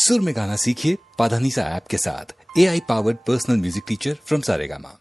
सुर में गाना सीखिए पाधानीसा ऐप के साथ। AI powered personal music teacher from Saregama.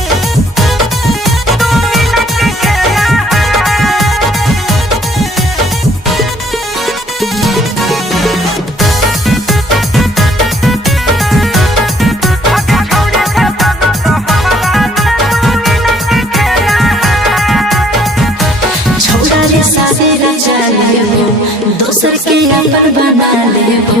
दोसर के अपन बना लेबो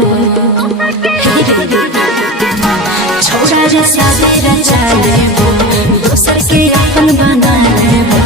छोड़ा रे सादे रचा लेबो दोसर के अपन बना लेबो।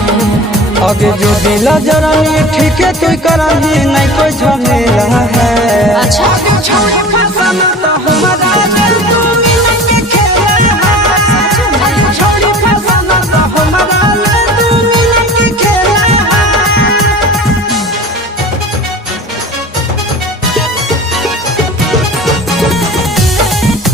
आगे जो दिला जरा ठीक है तू कराही नहीं कोई झमेला है। अच्छा छोड़ फसाना तो हमारा दिल तू मिलन के खेला है। छोड़ फसाना तो हमारा दिल तू मिलन के खेला है।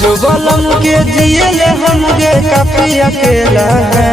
जो बलम के जिए ले हम गे काफी अकेला है।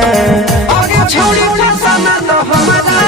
आगे छोड़ी फसाना तो हमारा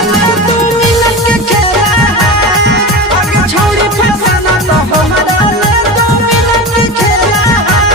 तू मिलन के खेला है। आगे छोड़ी फसाना तो हमारा तू मिलन के खेला है।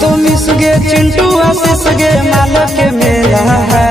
तो मिस गे चिंटू आशीष गे मालक के मेला है।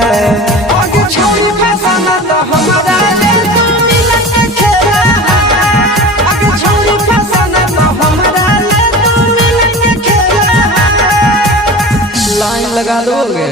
आगे छोड़ी फसाना तो हमारा दिल तू मिलन के खेला है। आगे छोड़ी फसाना तो हमारा दिल तू मिलन के खेला है। लाइन लगा दोगे।